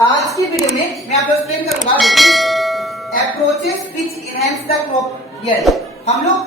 आज की वीडियो में मैं आपको एक्सप्लेन करूंगा approaches which enhance the crop yield. हम लोग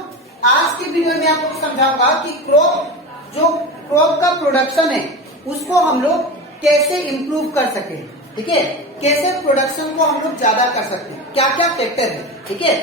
आज की वीडियो में आपको समझाऊंगा कि क्रॉप का प्रोडक्शन है उसको हम लोग कैसे इम्प्रूव कर सके। ठीक है, कैसे प्रोडक्शन को हम लोग ज्यादा कर सकते हैं, क्या क्या फैक्टर है। ठीक है,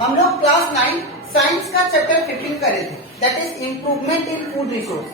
हम लोग क्लास 9 साइंस का चैप्टर 15 करे थे, that is improvement in food resource.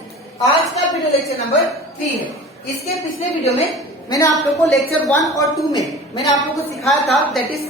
आज का वीडियो लेक्चर नंबर 3 है। इसके पिछले वीडियो में मैंने आप लोग को लेक्चर 1 और 2 में मैंने आप लोग को सिखाया था दैट इज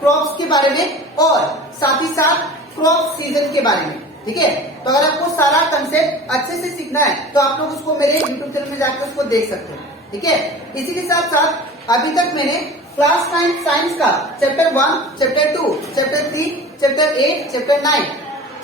क्रॉप्स के बारे में और साथ ही साथ क्रॉप सीजन के बारे में। ठीक है, तो अगर आपको सारा कंसेप्ट अच्छे से सीखना है तो आप लोग उसको मेरे यूट्यूब चैनल में जाकर उसको देख सकते हैं। ठीक है, इसी के साथ साथ अभी तक मैंने क्लास 9 साइंस का chapter 1, chapter 2, chapter 3, chapter 8, chapter 9,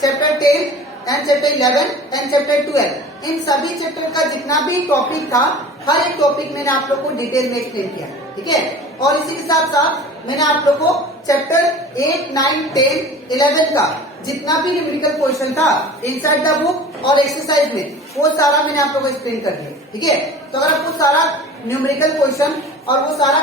chapter 10 and chapter 11 and chapter 12 इन सभी चैप्टर का जितना भी टॉपिक था हर एक टॉपिक मैंने आप लोग को डिटेल में एक्सप्लेन किया। ठीक है, और इसी के साथ साथ मैंने आप लोग को चैप्टर 8, 9, 10, 11 का जितना भी न्यूमेरिकल क्वेश्चन था इनसाइड द बुक और एक्सरसाइज में वो सारा मैंने आप लोग को एक्सप्लेन कर दिया। ठीक है, तो अगर आपको सारा न्यूमेरिकल क्वेश्चन और वो सारा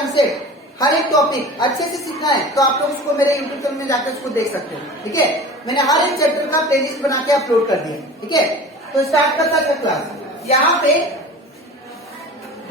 कंसेप्ट हर एक टॉपिक अच्छे से सीखना है तो आप लोग उसको मेरे यूट्यूब चैनल में जाकर उसको देख सकते हो। ठीक है, मैंने हर एक चैप्टर का प्लेलिस्ट बना के अपलोड कर दिया। ठीक है, तो स्टार्ट करता है क्लास। यहाँ पे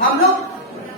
हम लोग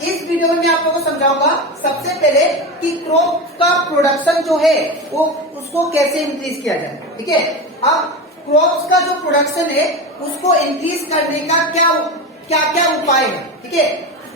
इस वीडियो में मैं आप लोगों को समझाऊंगा सबसे पहले कि क्रॉप का प्रोडक्शन जो है वो उसको कैसे इंक्रीज किया जाए। ठीक है, अब क्रॉप्स का जो प्रोडक्शन है उसको इंक्रीज करने का क्या उपाय है। ठीक है,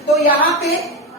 तो यहाँ पे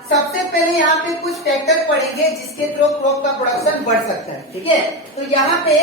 सबसे पहले यहाँ पे कुछ फैक्टर पड़ेंगे जिसके थ्रू क्रॉप का प्रोडक्शन बढ़ सकता है। ठीक है, तो यहाँ पे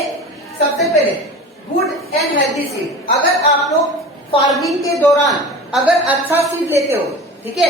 सबसे पहले गुड एंड हेल्दी सीड। अगर आप लोग फार्मिंग के दौरान अगर अच्छा सीड लेते हो, ठीक है,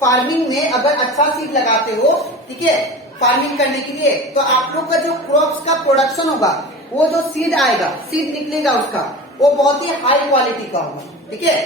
फार्मिंग में अगर अच्छा सीड लगाते हो, ठीक है, फार्मिंग करने के लिए तो आप लोग का जो क्रॉप्स का प्रोडक्शन होगा वो जो सीड आएगा, सीड निकलेगा उसका वो बहुत ही हाई क्वालिटी का होगा। ठीक है,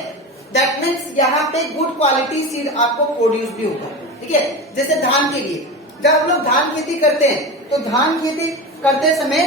दैट मीन्स यहाँ पे गुड क्वालिटी सीड आपको प्रोड्यूस भी होगा। ठीक है, जैसे धान के लिए जब हम लोग धान खेती करते हैं तो धान खेती करते समय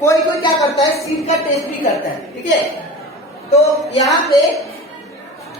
कोई क्या करता है, सीड का टेस्ट भी करता है। ठीक है, तो यहाँ पे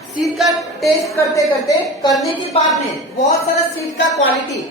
सीड का टेस्ट करने के बाद में बहुत सारा सीड का क्वालिटी,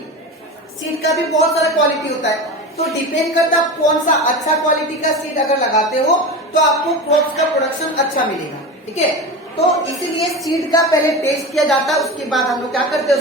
सीड का भी बहुत सारा क्वालिटी होता है, तो डिपेंड करता है कौन सा अच्छा क्वालिटी का सीड अगर लगाते हो तो आपको क्रॉप्स का प्रोडक्शन अच्छा मिलेगा। ठीक है, तो इसीलिए सीड का पहले टेस्ट किया जाता है, उसके बाद हम लोग क्या करते हैं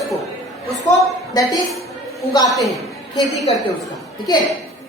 उसको दैट इज उगाते हैं, खेती करते हैं उसका। ठीक है,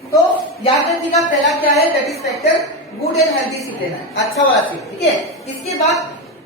तो याद रखिएगा पहला क्या है, that is factor good and healthy seed लेना है, अच्छा वाला सीड। ठीक है, इसके बाद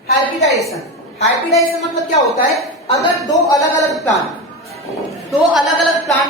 हाइब्रिडाइजेशन। हाइब्रिडाइजेशन मतलब क्या होता है, अगर दो अलग अलग प्लांट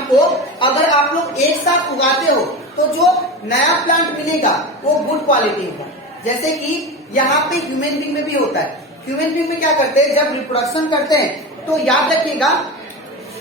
को अगर आप लोग एक साथ उगाते हो तो जो नया प्लांट मिलेगा वो गुड क्वालिटी होगा। जैसे कि यहाँ पे ह्यूमन बीइंग में भी होता है। ह्यूमन बीइंग में क्या करते हैं, जब रिप्रोडक्शन करते हैं तो याद रखिएगा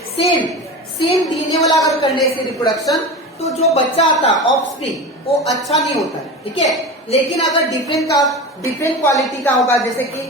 सेम डीएनए वाला अगर करने से रिप्रोडक्शन तो जो बच्चा आता है ऑफस्प्रिंग वो अच्छा नहीं होता है। ठीक है, लेकिन अगर डिफरेंट क्वालिटी का होगा, जैसे कि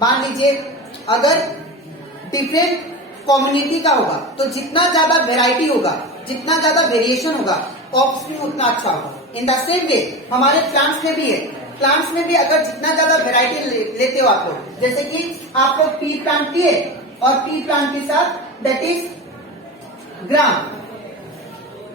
मान लीजिए अगर डिफरेंट कम्युनिटी का होगा तो जितना ज्यादा वेराइटी होगा, जितना ज्यादा वेरिएशन होगा, ऑफस्प्रिंग उतना अच्छा होगा। इन द सेम वे हमारे प्लांट्स में भी है, प्लांट्स में भी अगर जितना ज्यादा वेराइटी लेते हो आप लोग, जैसे कि आप लोग पी प्लांट किए और पी प्लांट के साथ दैट इज ग्राम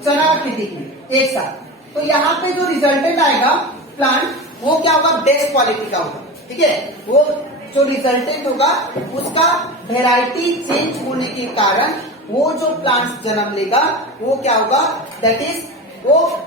चना खेती की एक साथ, तो यहाँ पे जो रिजल्टेंट आएगा प्लांट वो क्या होगा, बेस्ट क्वालिटी का होगा। ठीक है, वो जो रिजल्टेंट होगा उसका वेराइटी चेंज होने के कारण वो जो प्लांट जन्म लेगा वो क्या होगा, दैट इज वो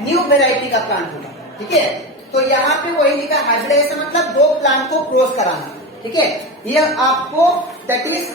न्यू वेराइटी का प्लांट होगा। ठीक है, तो यहाँ पे वही लिखा हाइब्रिडाइजेशन मतलब दो प्लांट को क्रॉस कराना। ठीक है, ये आपको दैट इज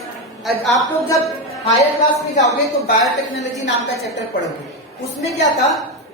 आप लोग जब हायर क्लास में जाओगे तो बायोटेक्नोलॉजी नाम का चैप्टर पढ़ोगे, उसमें क्या था,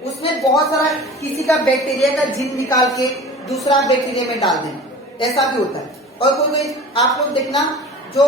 उसमें बहुत सारा किसी का बैक्टीरिया का जीन निकाल के दूसरा बैक्टीरिया में डाल देना, ऐसा भी होता है। और कोई आप लोग देखना जो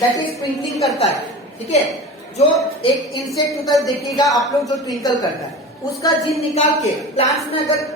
दैट इज ट्विंकलिंग करता है। ठीक है, जो एक इंसेक्ट होता है देखिएगा आप लोग जो ट्विंकल करता है उसका जीन निकाल के प्लांट्स में अगर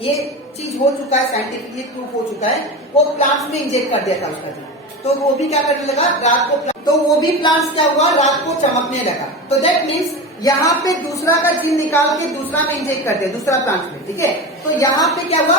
ये चीज हो चुका है, साइंटिफिकली प्रूफ हो चुका है, वो प्लांट्स में इंजेक्ट कर दिया था उसका जीन, तो वो भी क्या करने लगा रात को, तो वो भी प्लांट्स क्या हुआ रात को चमकने लगा। तो दैट मीन्स यहाँ पे दूसरा का जीन निकाल के दूसरा में इंजेक्ट कर दिया दूसरा प्लांट में। ठीक है, तो यहाँ पे क्या हुआ,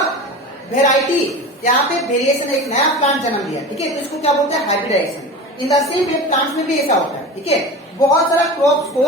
वेराइटी, यहाँ पे वेरिएशन, एक नया प्लांट जन्म लिया। ठीक है, तो इसको क्या बोलते हैं, hybridization. In the same way plants में भी ऐसा होता है, ठीक है। बहुत सारा क्रॉप्स को,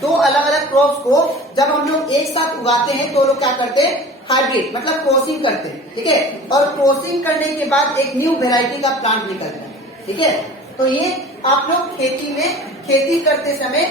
दो अलग अलग क्रॉप्स को जब हम लोग एक साथ उगाते हैं तो लोग क्या करते हैं, हाइब्रिड मतलब क्रॉसिंग करते हैं, ठीक है। और क्रॉसिंग करने के बाद एक न्यू वेराइटी का प्लांट निकलता है, ठीक है। तो ये आप लोग खेती में खेती करते समय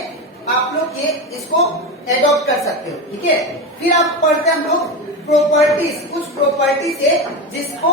आप लोग ये इसको एडॉप्ट कर सकते हो, ठीक है। फिर आप पढ़ते हैं हम लोग प्रॉपर्टीज, कुछ प्रॉपर्टीज है जिसको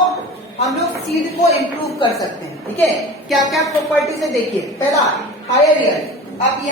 हम लोग सीड को इम्प्रूव कर सकते हैं, ठीक है। क्या क्या प्रॉपर्टीज है देखिए। पहला हायर ईयर। अब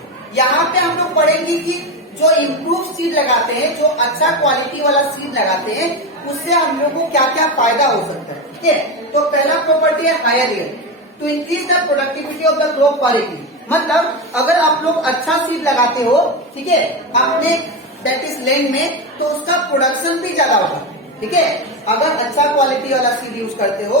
यहाँ पे हम लोग पढ़ेंगे कि जो इम्प्रूव सीड लगाते हैं, जो अच्छा क्वालिटी वाला सीड लगाते हैं, उससे हम लोग को क्या क्या फायदा हो सकता है, ठीक है। तो पहला प्रॉपर्टी है higher yield. To increase the productivity of the crop quality, मतलब अगर आप लोग अच्छा सीड लगाते हो, ठीक है, अपने दैट इज लैंड में, तो उसका प्रोडक्शन भी ज्यादा होगा, ठीक है। अगर अच्छा क्वालिटी वाला सीड यूज करते हो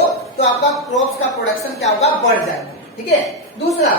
तो आपका क्रॉप्स का प्रोडक्शन क्या होगा, बढ़ जाएगा, ठीक है। दूसरा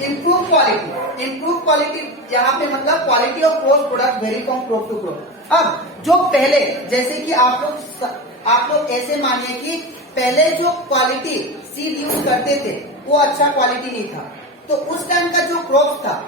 इम्प्रूव क्वालिटी। इम्प्रूव क्वालिटी यहाँ पे मतलब quality of crop product vary from crop to crop. अब जो पहले, जैसे कि आप लोग ऐसे मानिए कि पहले जो क्वालिटी सीड यूज करते थे वो अच्छा क्वालिटी नहीं था, तो उस टाइम का जो क्रॉप था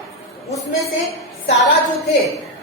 उसमें से सारा जो थे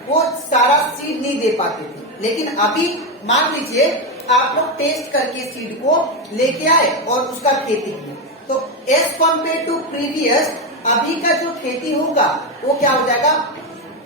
वो सारा सीड नहीं दे पाते थे। लेकिन अभी मान लीजिए आप लोग टेस्ट करके सीड को लेके आए और उसका खेती किए, तो एज कम्पेयर टू प्रीवियस अभी का जो खेती होगा वो क्या हो जाएगा,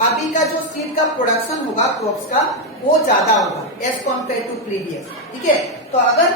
अभी का जो सीड का प्रोडक्शन होगा क्रॉप्स का वो ज्यादा होगा एज कम्पेयर टू प्रीवियस, ठीक है। तो अगर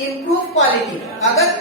इम्प्रूव क्वालिटी, अगर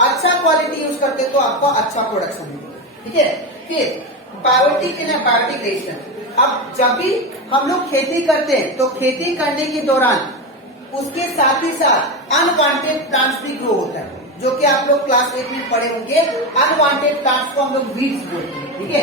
अच्छा क्वालिटी यूज करते तो आपको अच्छा प्रोडक्शन मिलेगा, ठीक है। फिर बायोटिक एंड बायोटिक रेजिस्टेंस। अब जब भी हम लोग खेती करते हैं तो खेती करने के दौरान उसके साथ ही साथ अनवांटेड प्लांट्स भी ग्रो होता है, जो कि आप लोग क्लास 8 में पढ़े होंगे। अनवांटेड प्लांट्स को हम लोग वीड्स बोलते हैं, ठीक है,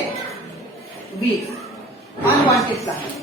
weeds, unwanted plants,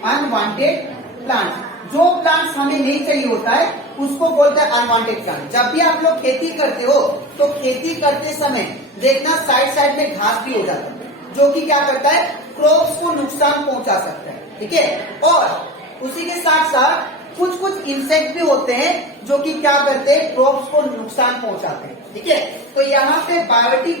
unwanted plants, जो प्लांट्स हमें नहीं चाहिए होता है उसको बोलते हैं अनवांटेड प्लांट। जब भी आप लोग खेती करते हो तो खेती करते समय देखना साइड साइड में घास भी हो जाता है, जो कि क्या करता है, क्रॉप्स को नुकसान पहुंचा सकता है, ठीक है। और उसी के साथ साथ कुछ इंसेक्ट भी होते हैं जो कि क्या करते हैं, क्रॉप्स को नुकसान पहुंचाते हैं, ठीक है। तो यहाँ पे बायोटिक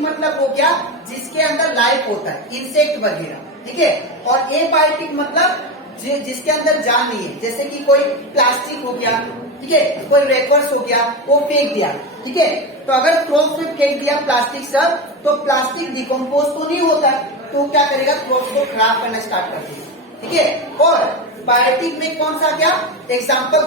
मतलब हो गया जिसके अंदर लाइफ होता है, इंसेक्ट वगैरह, ठीक है। और एबायोटिक मतलब जिसके अंदर जान नहीं है, जैसे कि कोई प्लास्टिक हो गया, ठीक है, कोई रेपर्स हो गया, वो फेंक दिया, ठीक है। तो अगर क्रॉप्स में फेंक दिया प्लास्टिक सब, तो प्लास्टिक डिकम्पोज तो नहीं होता, तो क्या करेगा, क्रॉप्स को खराब करना स्टार्ट कर देगा, ठीक है। और बायोटिक में कौन सा आ गया, एग्जाम्पल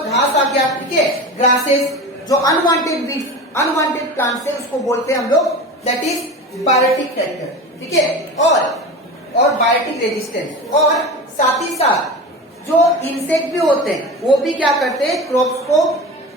घास आ गया, ठीक है, ग्रासेस, जो अनवांटेड वीड, अनवांटेड प्लांट्स है उसको बोलते हैं हम लोग, दैट इज बायोटिक फैक्टर, ठीक है। और बायोटिक रेजिस्टेंस। और साथ ही साथ जो इंसेक्ट भी होते हैं वो भी क्या करते हैं, क्रॉप्स को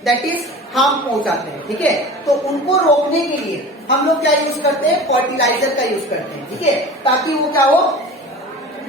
दैट इज हार्म पहुंचाते हैं, ठीक है। तो उनको रोकने के लिए हम लोग क्या यूज करते हैं, फर्टिलाइजर का यूज करते हैं, ठीक है, ताकि वो क्या हो,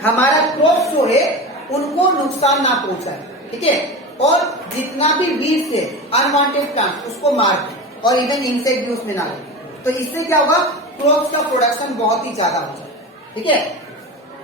हमारा क्रॉप्स जो है उनको नुकसान ना पहुंचाए, ठीक है। और जितना भी वीड्स है, अनवांटेड प्लांट, उसको मार दें, और इवन इंसेक्ट भी उसमें ना लगे। तो इससे क्या होगा, क्रॉप्स का प्रोडक्शन बहुत ही ज्यादा हो जाए, ठीक है।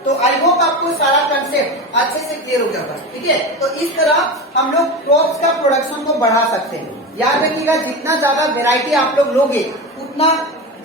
तो आई होप आपको सारा कंसेप्ट अच्छे से क्लियर हो जाता है, ठीक है। तो इस तरह हम लोग क्रॉप्स का प्रोडक्शन को बढ़ा सकते हैं। याद रखिएगा, जितना ज्यादा वेराइटी आप लोग लोगे उतना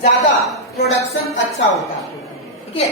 ज्यादा प्रोडक्शन अच्छा होता है, ठीक है।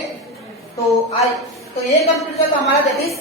तो ये कंप्यूटर का हमारा that is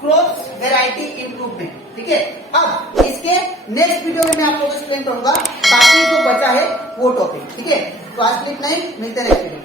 crops variety improvement, ठीक है। अब इसके नेक्स्ट वीडियो में मैं आप लोगों को एक्सप्लेन करूंगा बाकी जो बचा है वो टॉपिक, ठीक है। तो आज के लिए इतना ही, मिलते हैं नेक्स्ट वीडियो।